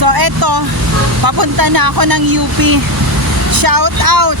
So eto, papunta na ako ng UP. Shout out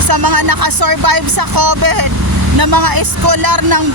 sa mga nakasurvive sa COVID, na mga eskolar ng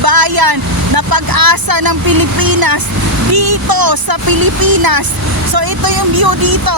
bayan na pag-asa ng Pilipinas dito sa Pilipinas. So ito yung view dito.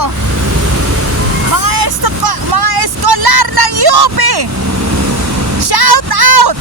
Mga eskolar ng UP. Shout out!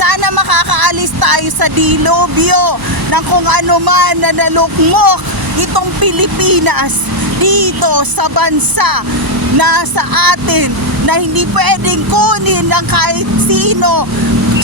Sana makakaalis tayo sa dilubyo ng kung ano man na nalukmok itong Pilipinas dito sa bansa na sa atin, na hindi pwedeng kunin ng kahit sino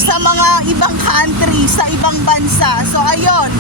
sa mga ibang country, sa ibang bansa. So ayun.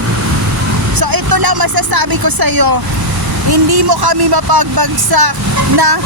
So ito lang masasabi ko sa iyo. Hindi mo kami mapagbagsak na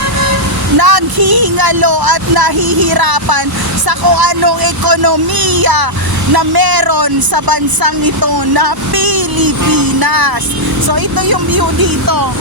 naghihingalo at nahihirapan sa kung anong ekonomiya na meron sa bansang ito na Pilipinas. So ito yung view dito.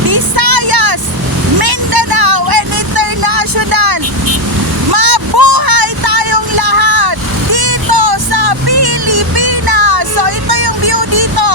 Visayas, Mindanao, and International. Mabuhay tayong lahat dito sa Pilipinas. So ito yung view dito.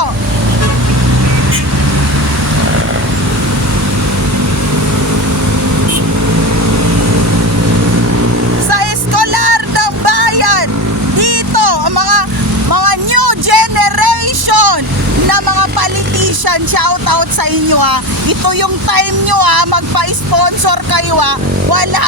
Sa eskolar ng bayan dito, ang mga new generation na mga politician, shout out sa inyo ha. Ito yung time nyo ha, magpa-sponsor kayo ha. Wala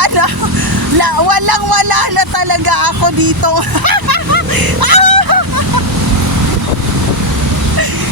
na talaga ako dito.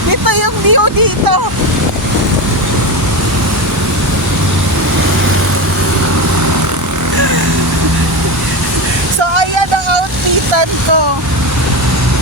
Ito yung view dito. So ayan ang outfitan ko.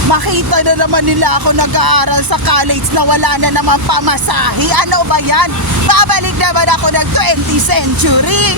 Makita na naman nila ako nag-aaral sa college na wala na naman pamasahe. Ano ba yan? Babalik naman ako ng 20th century.